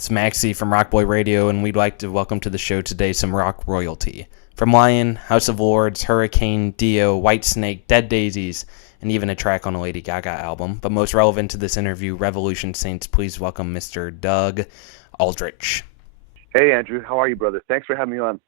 It's Maxey from RockBoy Radio, and we'd like to welcome to the show today some rock royalty. From Lion, House of Lords, Hurricane, Dio, Whitesnake, Dead Daisies, and even a track on a Lady Gaga album. But most relevant to this interview, Revolution Saints, please welcome Mr. Doug Aldrich. Hey, Andrew. How are you, brother? Thanks for having me on.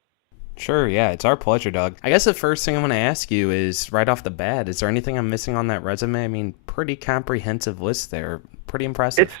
Sure, yeah, it's our pleasure, Doug. I guess the first thing I want to ask you is, right off the bat, is there anything I'm missing on that resume? I mean, pretty comprehensive list there. Pretty impressive.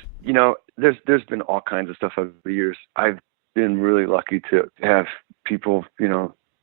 There's been all kinds of stuff over the years. I've been really lucky to have people,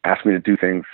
ask me to do things,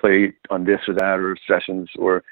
play on this or that, or sessions, or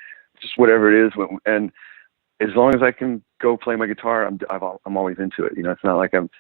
just whatever it is. And as long as I can go play my guitar, I'm always into it. It's not like I'm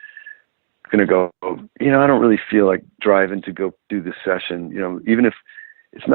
gonna go. I don't really feel like driving to go do this session. Even if it's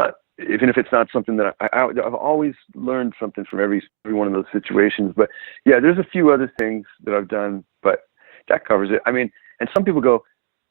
not something that I've always learned something from every one of those situations. But yeah, there's a few other things that I've done, but that covers it. I mean, and some people go,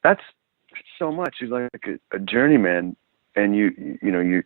that's so much. You're like a journeyman, and you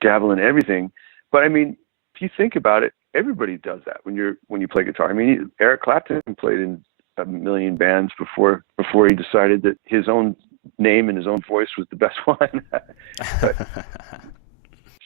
dabble in everything. But I mean, if you think about it, everybody does that when you play guitar. I mean, Eric Clapton played in a million bands before he decided that his own name and his own voice was the best one.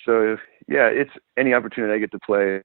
So yeah, it's any opportunity I get to play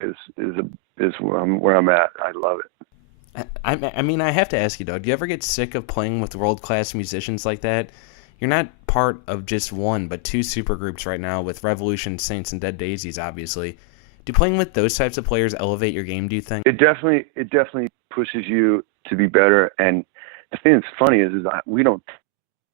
is where I'm at. I love it. I mean, I have to ask you, Doug, do you ever get sick of playing with world-class musicians like that? You're not part of just one, but two supergroups right now with Revolution Saints and Dead Daisies, obviously. Do playing with those types of players elevate your game, do you think? It definitely pushes you to be better. And the thing that's funny is we don't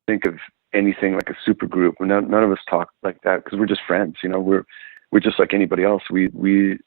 think of anything like a super group. None of us talk like that because we're just friends. We're just like anybody else. We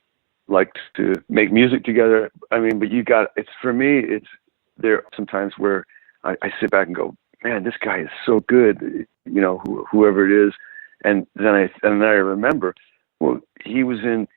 like to make music together. I mean, but for me, it's there sometimes where I sit back and go, man, this guy is so good, whoever it is. And then I remember, well, he's the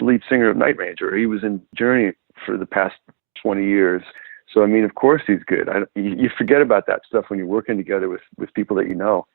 lead singer of Night Ranger. He was in Journey for the past 20 years. So, I mean, of course he's good. You forget about that stuff when you're working together with people that you know.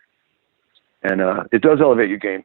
And it does elevate your game.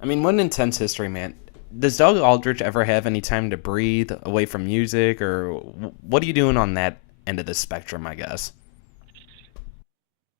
I mean, what an intense history, man. Does Doug Aldrich ever have any time to breathe away from music, or what are you doing on that end of the spectrum, I guess?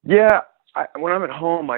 Yeah, when I'm at home,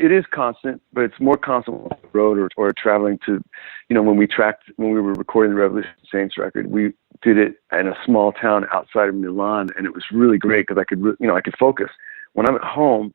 it is constant, but it's more constant on the road or traveling to, when we were recording the Revolution Saints record, we did it in a small town outside of Milan, and it was really great because I could focus. When I'm at home,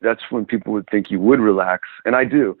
that's when people would think you would relax, and I do,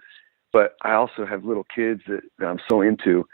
but I also have little kids that I'm so into.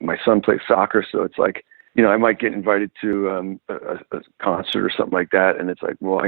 My son plays soccer, so it's like, I might get invited to a concert or something like that, and it's like, well,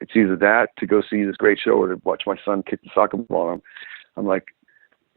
it's either that to go see this great show or to watch my son kick the soccer ball. I'm like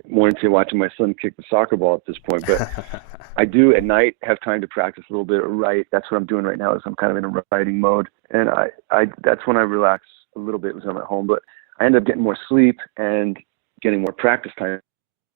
more into watching my son kick the soccer ball at this point, but I do at night have time to practice a little bit or write. That's what I'm doing right now. Is I'm kind of in a writing mode, and I that's when I relax a little bit when I'm at home. But I end up getting more sleep and getting more practice time,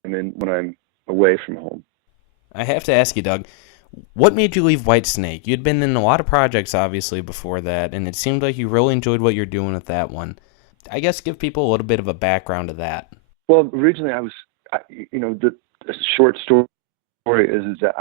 and then when I'm away from home. I have to ask you, Doug, what made you leave Whitesnake? You'd been in a lot of projects, obviously, before that, and it seemed like you really enjoyed what you're doing with that one. I guess give people a little bit of a background to that. Well, originally the short story is that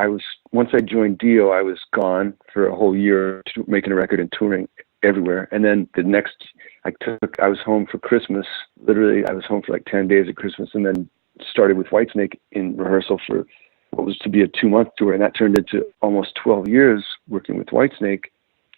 once I joined Dio, I was gone for a whole year making a record and touring everywhere. And then I was home for Christmas. Literally, I was home for like 10 days at Christmas, and then started with Whitesnake in rehearsal for what was to be a 2-month tour, and that turned into almost 12 years working with Whitesnake.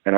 And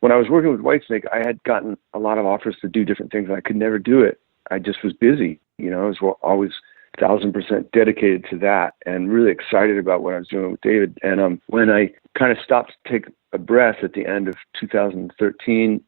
when I was working with Whitesnake, I had gotten a lot of offers to do different things, and I could never do it. I just was busy, I was always 1,000% dedicated to that, and really excited about what I was doing with David. And when I kind of stopped to take a breath at the end of 2013,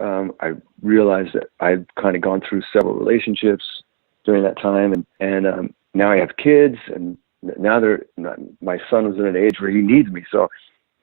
I realized that I'd kind of gone through several relationships during that time, and now I have kids, and now my son was at an age where he needs me. So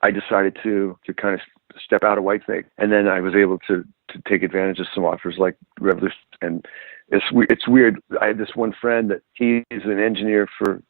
I decided to kind of step out of Whitesnake. And then I was able to take advantage of some offers like Revolution. And it's weird. I had this one friend that he's an engineer for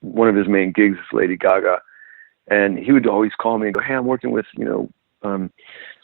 one of his main gigs is Lady Gaga. And he would always call me and go, hey, I'm working with,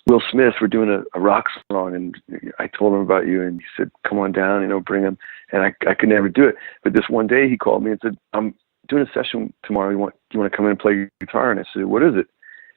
Will Smith. We're doing a rock song. And I told him about you. And he said, come on down, bring him. And I could never do it. But this one day he called me and said, I'm doing a session tomorrow. Do you want to come in and play guitar? And I said, what is it?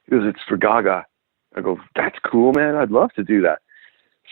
He goes, it's for Gaga. I go, that's cool, man. I'd love to do that.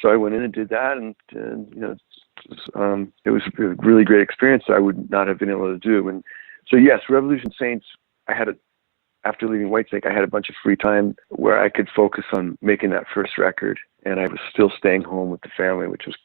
So I went in and did that, and it was a really great experience that I would not have been able to do. And so, yes, Revolution Saints, after leaving Whitesnake, I had a bunch of free time where I could focus on making that first record, and I was still staying home with the family, which was...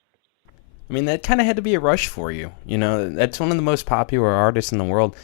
I mean, that kind of had to be a rush for you. You know, that's one of the most popular artists in the world.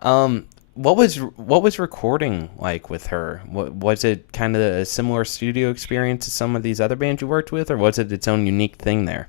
What was recording like with her? Was it kind of a similar studio experience to some of these other bands you worked with, or was it its own unique thing there?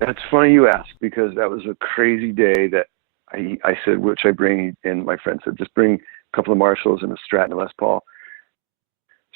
That's funny you ask, because that was a crazy day that I said, what should I bring? And my friend said, just bring a couple of Marshalls and a Strat and a Les Paul.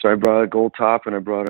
So I brought a gold top, and I brought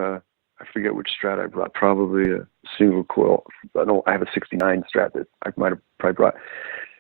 I forget which Strat I brought, probably a single coil. I have a 69 Strat that I might have probably brought.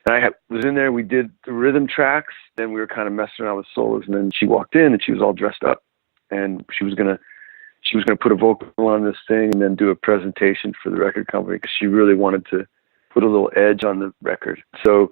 And I was in there, we did the rhythm tracks, then we were kind of messing around with solos, and then she walked in and she was all dressed up, and she was gonna put a vocal on this thing and then do a presentation for the record company, because she really wanted to put a little edge on the record. So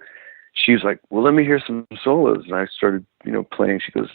she was like, well, let me hear some solos. And I started, playing. She goes,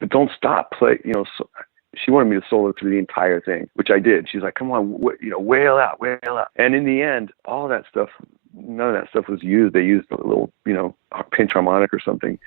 but don't stop, play, so she wanted me to solo through the entire thing, which I did. She's like, come on, wail out. And in the end, all that stuff, none of that stuff was used. They used a little, pinch harmonic or something,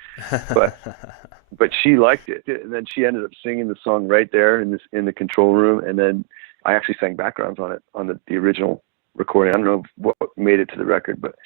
but she liked it. And then she ended up singing the song right there in the control room. And then I actually sang backgrounds on it, on the original recording. I don't know what made it to the record, but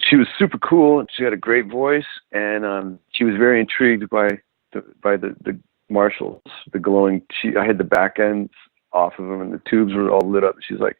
she was super cool, and she had a great voice, and she was very intrigued by the Marshalls, the glowing. I had the back ends off of them, and the tubes were all lit up. She's like,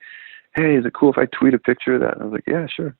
hey, is it cool if I tweet a picture of that? And I was like, yeah, sure.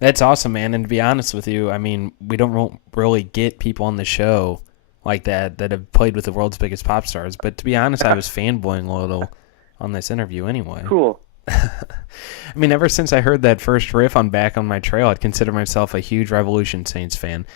That's awesome, man. And to be honest with you, I mean, we don't really get people on the show like that have played with the world's biggest pop stars. But to be honest, I was fanboying a little on this interview anyway. Cool. I mean, ever since I heard that first riff on Back on My Trail, I'd consider myself a huge Revolution Saints fan.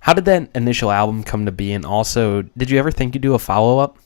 How did that initial album come to be? And also, did you ever think you'd do a follow-up?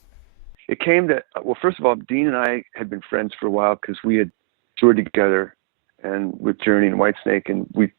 It came to, well, first of all, Deen and I had been friends for a while because we had toured together and with Journey and Whitesnake, and we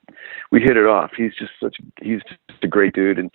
hit it off. He's just a great dude. And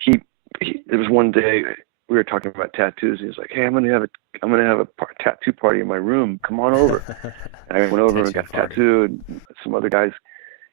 there was one day we were talking about tattoos. He was like, hey, I'm gonna have a tattoo party in my room. Come on over. And I went over and got a tattoo, and some other guys.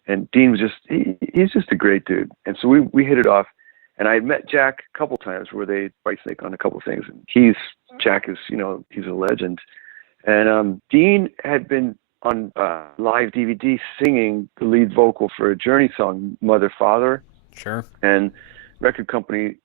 And Deen was he's just a great dude. And so we hit it off. And I had met Jack a couple times where they Whitesnake on a couple things. And Jack is, he's a legend. And Deen had been on live DVD singing the lead vocal for a Journey song, Mother Father. Sure. And record company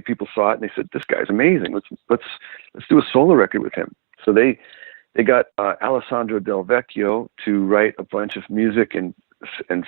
people saw it, and they said, this guy's amazing. Let's do a solo record with him. So they got Alessandro Del Vecchio to write a bunch of music and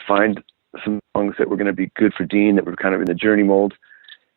find some songs that were going to be good for Deen, that were kind of in the Journey mold.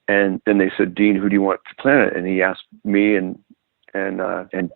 And then they said, Deen, who do you want to play it? And he asked me and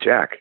Jack.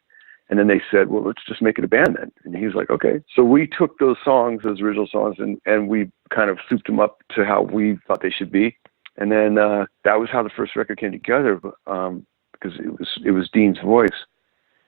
And then they said, well, let's just make it a band then. And he was like, okay. So we took those original songs, and we kind of souped them up to how we thought they should be. And then that was how the first record came together, because it was Deen's voice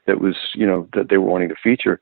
that was, that they were wanting to feature.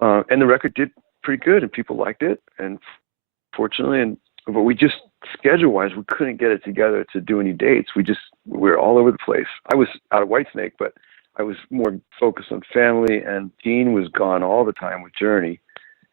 And the record did pretty good, and people liked it. And fortunately, but we just, schedule-wise, we couldn't get it together to do any dates. We were all over the place. I was out of Whitesnake, but I was more focused on family, and Deen was gone all the time with Journey,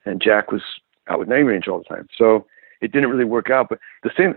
and Jack was out with Name Range all the time. So it didn't really work out. But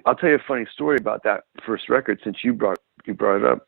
I'll tell you a funny story about that first record, since you brought it up.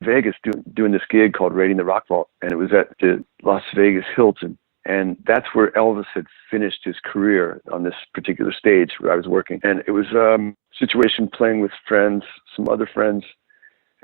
Vegas doing this gig called Raiding the Rock Vault, and it was at the Las Vegas Hilton. And that's where Elvis had finished his career, on this particular stage where I was working. And it was a situation playing with friends, some other friends.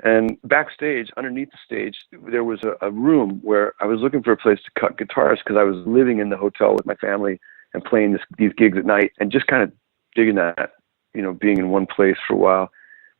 And backstage, underneath the stage, there was a room where I was looking for a place to cut guitars, because I was living in the hotel with my family and playing these gigs at night, and just kind of digging that, being in one place for a while.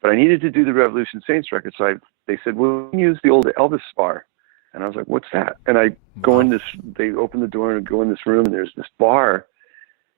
But I needed to do the Revolution Saints record, so they said, well, we can use the old Elvis bar. And I was like, what's that? And I go in they open the door and go in this room, and there's this bar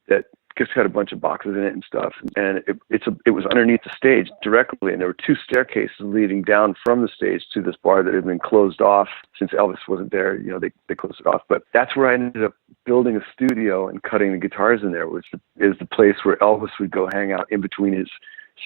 that just had a bunch of boxes in it and stuff. And it was underneath the stage directly. And there were two staircases leading down from the stage to this bar that had been closed off since Elvis wasn't there. They closed it off. But that's where I ended up building a studio and cutting the guitars in there, which is the place where Elvis would go hang out in between his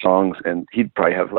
songs. And he'd probably have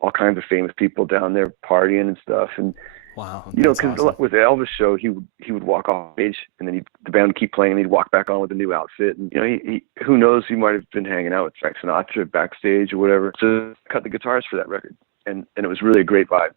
all kinds of famous people down there partying and stuff. And Wow, you know, that's because awesome. with the Elvis show, he would walk off stage, and then the band would keep playing, and he'd walk back on with a new outfit. And you know, he who knows, he might have been hanging out with Frank Sinatra backstage or whatever. So I cut the guitars for that record, and it was really a great vibe.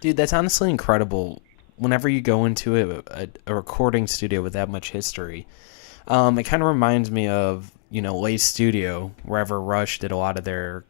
Dude, that's honestly incredible. Whenever you go into a recording studio with that much history, it kind of reminds me of, Lay's studio, wherever Rush did a lot of their,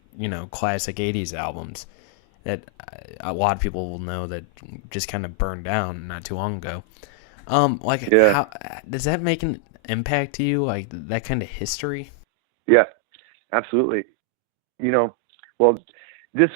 classic 80s albums that a lot of people will know that just kind of burned down not too long ago. Yeah. How does that make an impact to you, like that kind of history? Yeah, absolutely. You know, well, this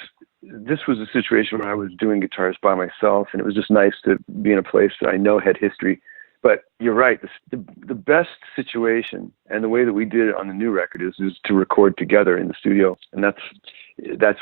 was a situation where I was doing guitars by myself, and it was just nice to be in a place that I know had history. But you're right. The best situation, and the way that we did it on the new record is to record together in the studio, and that's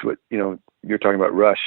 what you're talking about. Rush.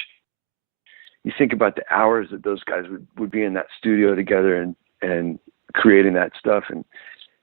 You think about the hours that those guys would be in that studio together and creating that stuff,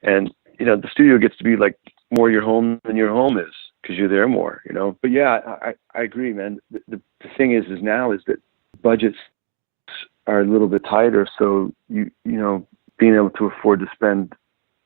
and the studio gets to be like more your home than your home is, because you're there more. But yeah, I agree, man. The thing is now is that budgets are a little bit tighter, so being able to afford to spend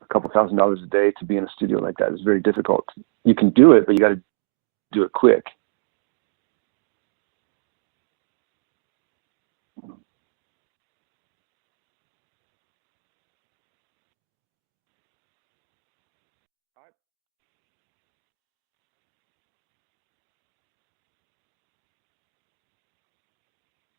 a couple $1,000s a day to be in a studio like that is very difficult. You can do it, but you got to do it quick.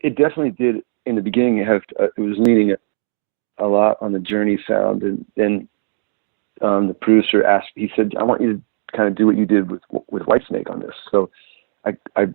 It definitely did in the beginning. It was leaning a lot on the Journey sound, and then the producer asked. He said, "I want you to kind of do what you did with Whitesnake on this." So I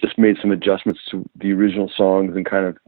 just made some adjustments to the original songs and kind of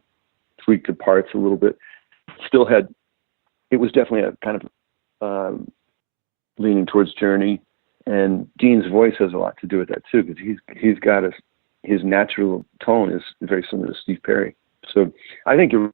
tweaked the parts a little bit. It was definitely a kind of leaning towards Journey, and Deen's voice has a lot to do with that too, because he's got his natural tone is very similar to Steve Perry. So I think you're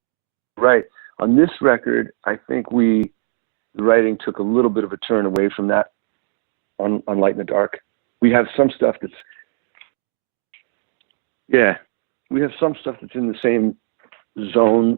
right. On this record, I think the writing took a little bit of a turn away from that on Light in the Dark. We have some stuff that's in the same zone,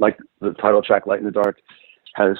like the title track Light in the Dark has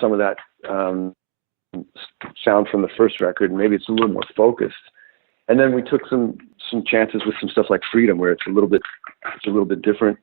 some of that sound from the first record, and maybe it's a little more focused. And then we took some chances with some stuff like Freedom, where it's a little bit different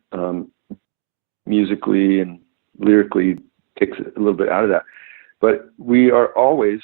musically and lyrically, takes a little bit out of that. But we are always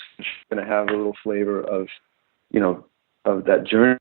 going to have a little flavor of that Journey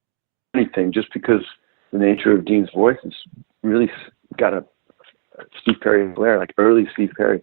thing, just because the nature of Deen's voice is really got a Steve Perry flair, like early Steve Perry.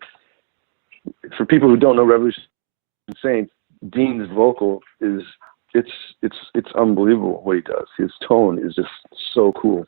For people who don't know Revolution Saints, Deen's vocal is it's unbelievable what he does. His tone is just so cool.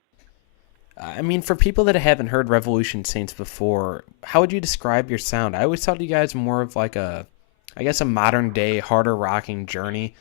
I mean, for people that haven't heard Revolution Saints before, how would you describe your sound? I always thought you guys more of like a modern day, harder rocking Journey.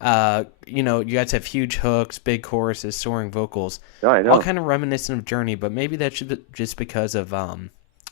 You guys have huge hooks, big choruses, soaring vocals, Yeah, I know. all kind of reminiscent of Journey, but maybe that's just because of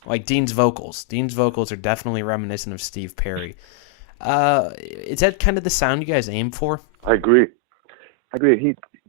like Deen's vocals. Deen's vocals are definitely reminiscent of Steve Perry. Is that kind of the sound you guys aim for? I agree.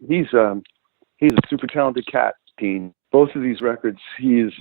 He's a super talented cat, Deen. Both of these records, he's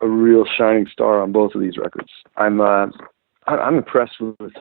a real shining star on both of these records. I'm impressed with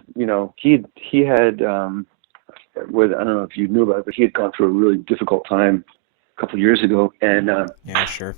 he had with, I don't know if you knew about it, but he had gone through a really difficult time a couple of years ago, and yeah, sure.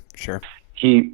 He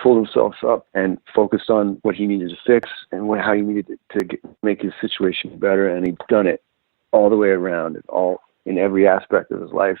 pulled himself up and focused on what he needed to fix and how he needed to make his situation better, and he'd done it all the way around, in every aspect of his life.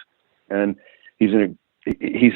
And he's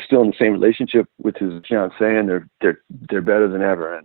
still in the same relationship with his fiancée, and they're better than ever.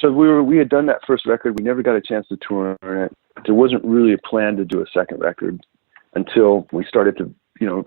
So we had done that first record. We never got a chance to tour on it. There wasn't really a plan to do a second record until we started to,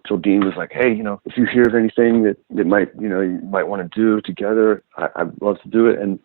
till Deen was like, "Hey, if you hear of anything that might, you might want to do together, I'd love to do it." And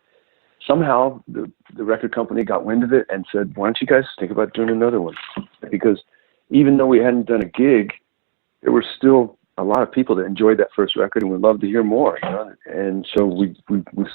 somehow the record company got wind of it and said, "Why don't you guys think about doing another one?" Because even though we hadn't done a gig, there were still a lot of people that enjoyed that first record and would love to hear more, you know. And so we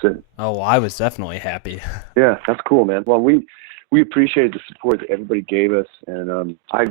said, Oh, well, I was definitely happy. yeah, that's cool, man. Well, we appreciated the support that everybody gave us, and I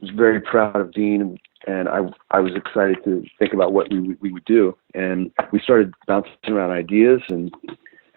was very proud of Deen, and I was excited to think about what we would do, and we started bouncing around ideas, and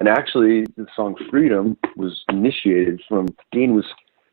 actually the song Freedom was initiated from Deen was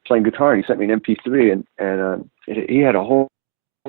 playing guitar, and he sent me an MP3, and he had a whole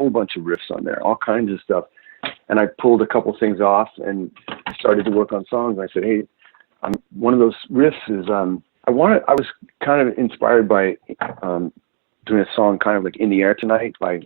bunch of riffs on there, all kinds of stuff, and I pulled a couple things off and started to work on songs. And I said, hey, one of those riffs is I was kind of inspired by doing a song kind of like In the Air Tonight by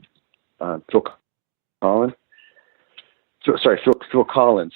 Phil Collins. Phil Collins.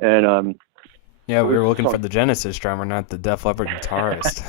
And yeah, we were looking for the Genesis drummer, not the Def Leppard guitarist.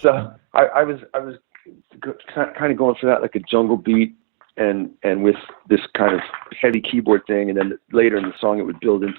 So I was kind of going for that, like a jungle beat, and with this kind of heavy keyboard thing, and then later in the song it would build into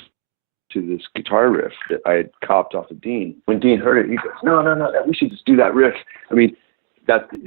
this guitar riff that I had copped off of Deen. When Deen heard it, he goes, no, we should just do that riff. I mean,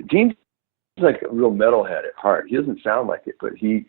Deen's like a real metalhead at heart. He doesn't sound like it, but he's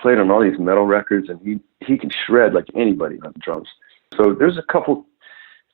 played on all these metal records, and he can shred like anybody on drums. So there's a couple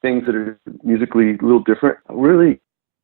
things that are musically a little different. Really,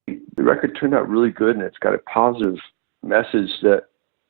the record turned out really good, and it's got a positive message that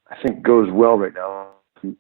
I think goes well right now.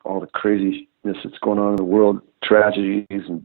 All the craziness that's going on in the world, tragedies and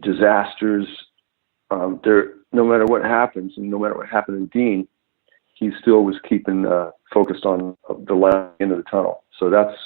disasters. No matter what happens, and no matter what happened to Deen, he still was keeping focused on the light end of the tunnel. So that's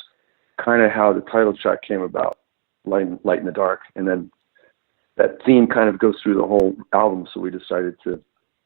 kind of how the title track came about, Light in the Dark. And then that theme kind of goes through the whole album, so we decided that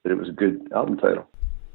it was a good album title.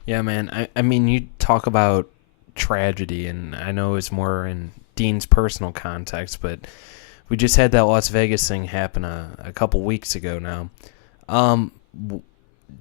Yeah, man. I mean, you talk about tragedy, and I know it's more in Deen's personal context, but we just had that Las Vegas thing happen a couple weeks ago now.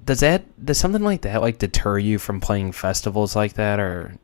Does something like that like deter you from playing festivals like that, or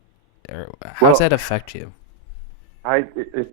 how does that affect you? The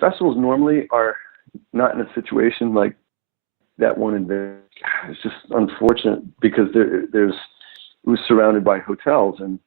festivals normally are not in a situation like that one in Vegas. It's just unfortunate because it was surrounded by hotels, and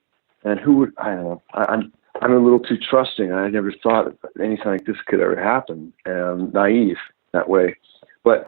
who would, I don't know, I'm a little too trusting. I never thought anything like this could ever happen. Naive that way. But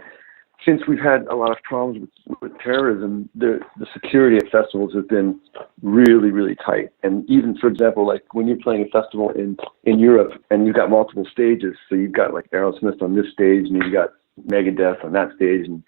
since we've had a lot of problems with terrorism, the security at festivals has been really, really tight. And even, for example, like when you're playing a festival in Europe and you've got multiple stages, so you've got like Aerosmith on this stage and you've got Megadeth on that stage and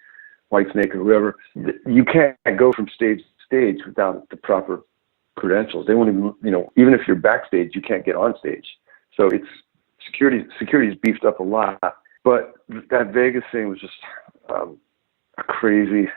Whitesnake or whoever, you can't go from stage to stage without the proper credentials. They won't even, even if you're backstage, you can't get on stage. So it's security's beefed up a lot. But that Vegas thing was just a crazy,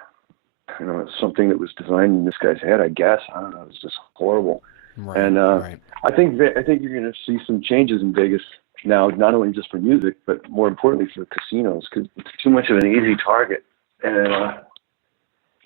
something that was designed in this guy's head, I guess. I don't know. It was just horrible. Right, and right. I think you're going to see some changes in Vegas now, not only just for music, but more importantly for casinos, because it's too much of an easy target, and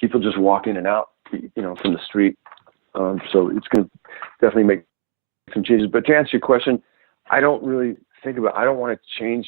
people just walk in and out, from the street. So it's going to definitely make some changes. But to answer your question, I don't really think about. I don't want to change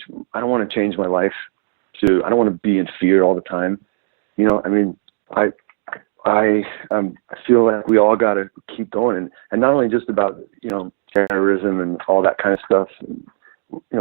my life. I don't want to be in fear all the time. I feel like we all got to keep going, and not only just about terrorism and all that kind of stuff. And,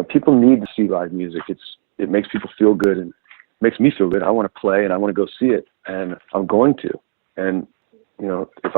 people need to see live music. It makes people feel good, and it makes me feel good. I want to play, and I want to go see it, and I'm going to. And if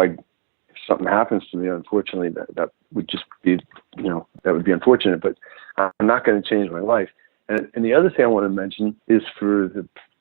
something happens to me, unfortunately, that would just be that would be unfortunate. But I'm not going to change my life. And the other thing I want to mention is for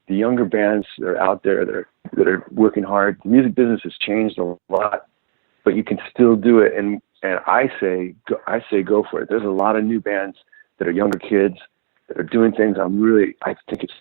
the younger bands that are out there that are working hard. The music business has changed a lot, but you can still do it. And I say go for it. There's a lot of new bands that are younger kids that are doing things. I think it's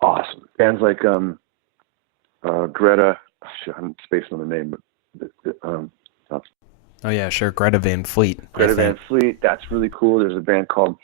awesome. Bands like Greta. I'm spacing on the name, but oh yeah, sure. Greta Van Fleet. Van Fleet. That's really cool. There's a band called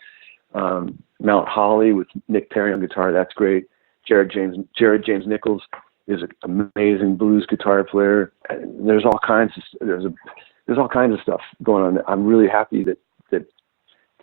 Mount Holly with Nick Perry on guitar. That's great. Jared James Nichols is an amazing blues guitar player. And there's all kinds of stuff going on. I'm really happy that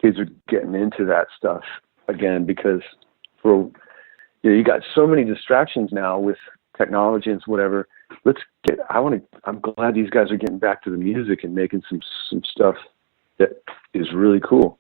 kids are getting into that stuff again, because you got so many distractions now with technology and whatever. I'm glad these guys are getting back to the music and making some stuff that is really cool.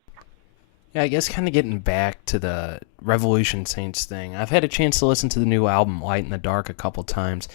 Yeah, I guess kind of getting back to the Revolution Saints thing. I've had a chance to listen to the new album, Light in the Dark, a couple times.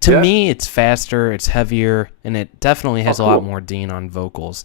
To me, it's faster, it's heavier, and it definitely has a lot more Deen on vocals.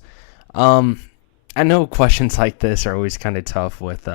I know questions like this are always kind of tough with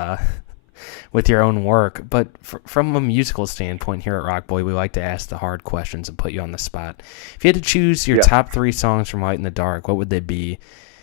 your own work, but from a musical standpoint here at RockBoy, we like to ask the hard questions and put you on the spot. If you had to choose your top 3 songs from Light in the Dark, what would they be?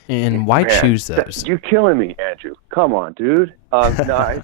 And why choose those? You're killing me, Andrew. Come on, dude. No,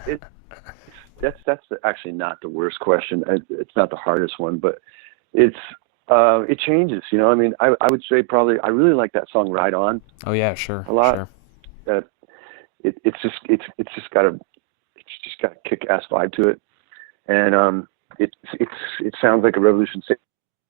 that's actually not the worst question. It's not the hardest one, but it changes. You know, I mean, I would say probably I really like that song "Ride On." Oh yeah, sure, a lot. Sure. It's just got a kick-ass vibe to it, and it sounds like a Revolution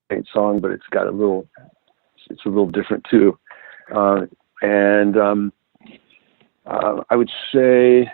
Saints song, but it's a little different too. I would say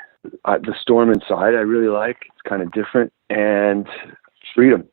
The Storm Inside I really like. It's kind of different. And Freedom.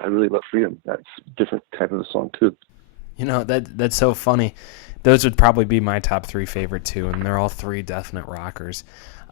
I really love Freedom. That's a different type of a song too. You know, that's so funny. Those would probably be my top 3 favorite too, and they're all 3 definite rockers.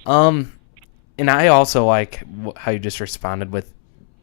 And I also like how you just responded with,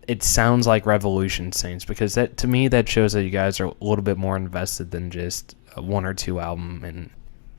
it sounds like Revolution Saints, because that, to me, that shows that you guys are a little bit more invested than just a 1 or 2 album.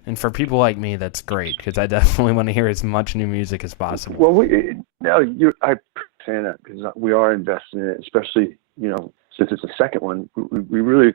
And for people like me, that's great, because I definitely want to hear as much new music as possible. Well, I understand that, because we are invested in it, especially, you know, since it's the second one. We really,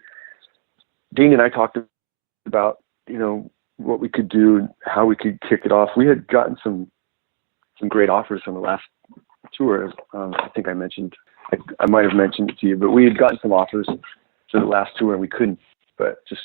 Deen and I talked about, you know, what we could do and how we could kick it off. We had gotten some great offers from the last tour. I think I might have mentioned it to you, but we had gotten some offers for the last tour and we couldn't, but just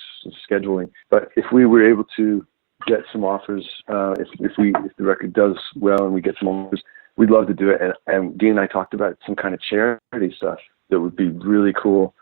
scheduling. But if we were able to get some offers, if the record does well and we get some offers, we'd love to do it. And Deen and I talked about some kind of charity stuff that would be really cool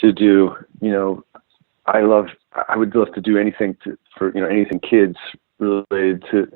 to do. You know, I would love to do anything for anything kids related to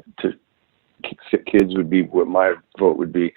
kids would be what my vote would be.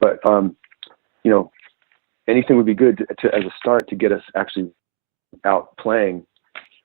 But you know, anything would be good to as a start to get us actually out playing.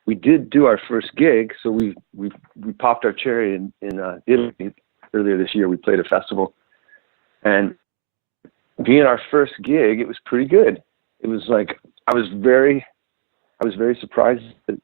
We did do our first gig, so we popped our cherry in Italy earlier this year. We played a festival, and being our first gig, it was pretty good. It was like I was very surprised that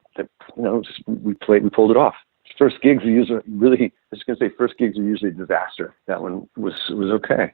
you know, we pulled it off. First gigs are usually a disaster. That one was okay.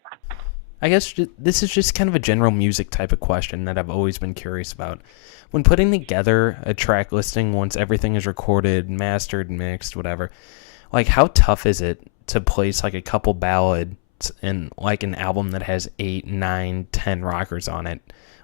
I guess this is just kind of a general music type of question that I've always been curious about. When putting together a track listing, once everything is recorded, mastered, mixed, whatever, like how tough is it to place like a couple ballads in like an album that has 8, 9, 10 rockers on it?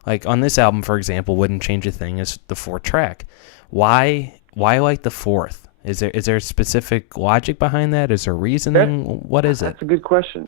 Like on this album, for example, Wouldn't Change a Thing is the 4th track. Why like the 4th? Is there a specific logic behind that? Is there reasoning? What is it? That's a good question.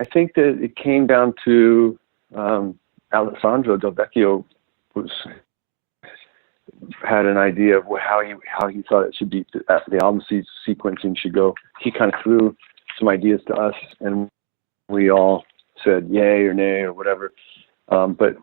I think that it came down to Alessandro Del Vecchio had an idea of how he thought it should be, the album sequencing should go. He kind of threw some ideas to us, and we all said yay or nay or whatever. But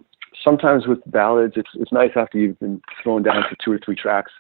sometimes with ballads, it's nice after you've been thrown down for 2 or 3 tracks,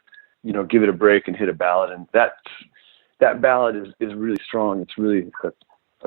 you know, give it a break and hit a ballad. And that ballad is really strong. It's really a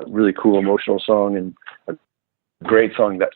really cool emotional song and a great song that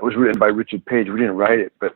was written by Richard Page. We didn't write it, but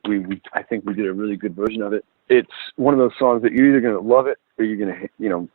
I think we did a really good version of it. It's one of those songs that you're either going to love it or you're going to, you know,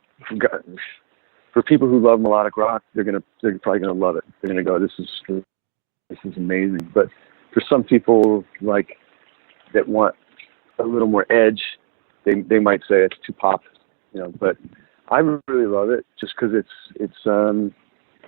for people who love melodic rock, they're probably going to love it. They're going to go, this is amazing. But for some people like that want a little more edge, they might say it's too pop, you know. But I really love it just because it's kind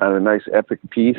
of a nice epic piece,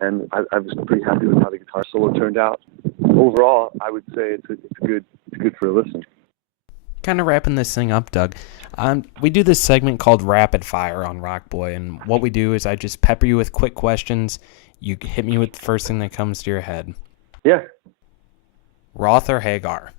and I was pretty happy with how the guitar solo turned out. Overall, I would say it's good for a listen. Kind of wrapping this thing up, Doug. We do this segment called Rapid Fire on RockBoy, and what we do is I just pepper you with quick questions. You hit me with the first thing that comes to your head. Yeah. Roth or Hagar?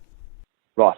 Roth.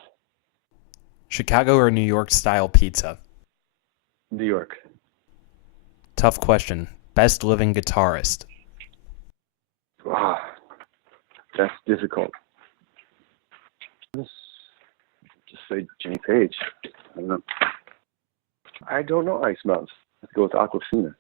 Chicago or New York style pizza? New York. Tough question. Best living guitarist? Wow. That's difficult. Just say Jimmy Page. I don't know. I don't know Ice Mountains. Let's go with Aquafina.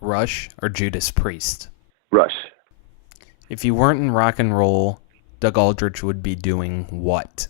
Rush or Judas Priest? Rush. If you weren't in rock and roll, Doug Aldrich would be doing what?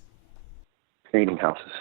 Painting houses.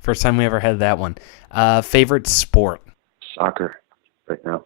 First time we ever had that one. Favorite sport? Soccer right now.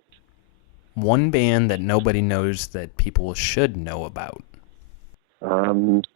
One band that nobody knows that people should know about? Let's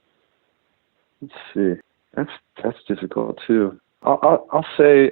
see. That's difficult too. I'll say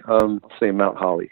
Mount Holly.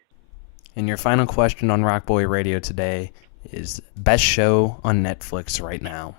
And your final question on RockBoy Radio today is best show on Netflix right now.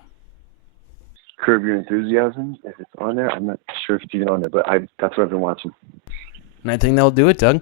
Curb Your Enthusiasm. If it's on there, I'm not sure if it's even on there, but that's what I've been watching. And I think that'll do it, Doug.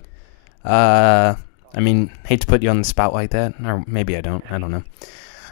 I mean, hate to put you on the spot like that, or maybe I don't know.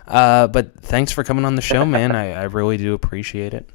But thanks for coming on the show, man. I really do appreciate it.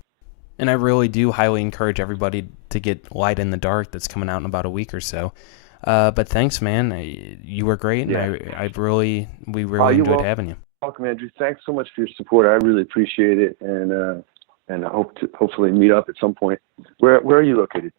And I really do highly encourage everybody to get Light in the Dark that's coming out in about a week or so. But thanks, man. You were great, and we really enjoyed having you. Welcome, Andrew. Thanks so much for your support. I really appreciate it, and I hope to hopefully meet up at some point. Where are you located?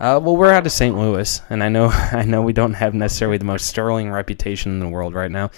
Well, we're out of St. Louis, and I know we don't have necessarily the most sterling reputation in the world right now.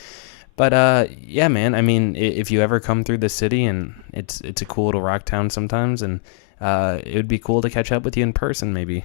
But yeah, man. I mean, if you ever come through the city, and it's a cool little rock town sometimes, and it would be cool to catch up with you in person, maybe.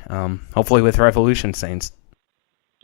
Hopefully with Revolution Saints.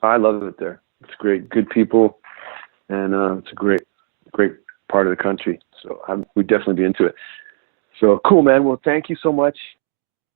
I love it there. It's great, good people, and it's a great part of the country. So we'd definitely be into it. So cool, man. Well, thank you so much,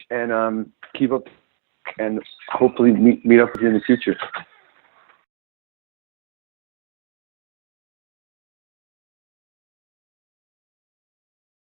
and keep up, and hopefully meet up with you in the future.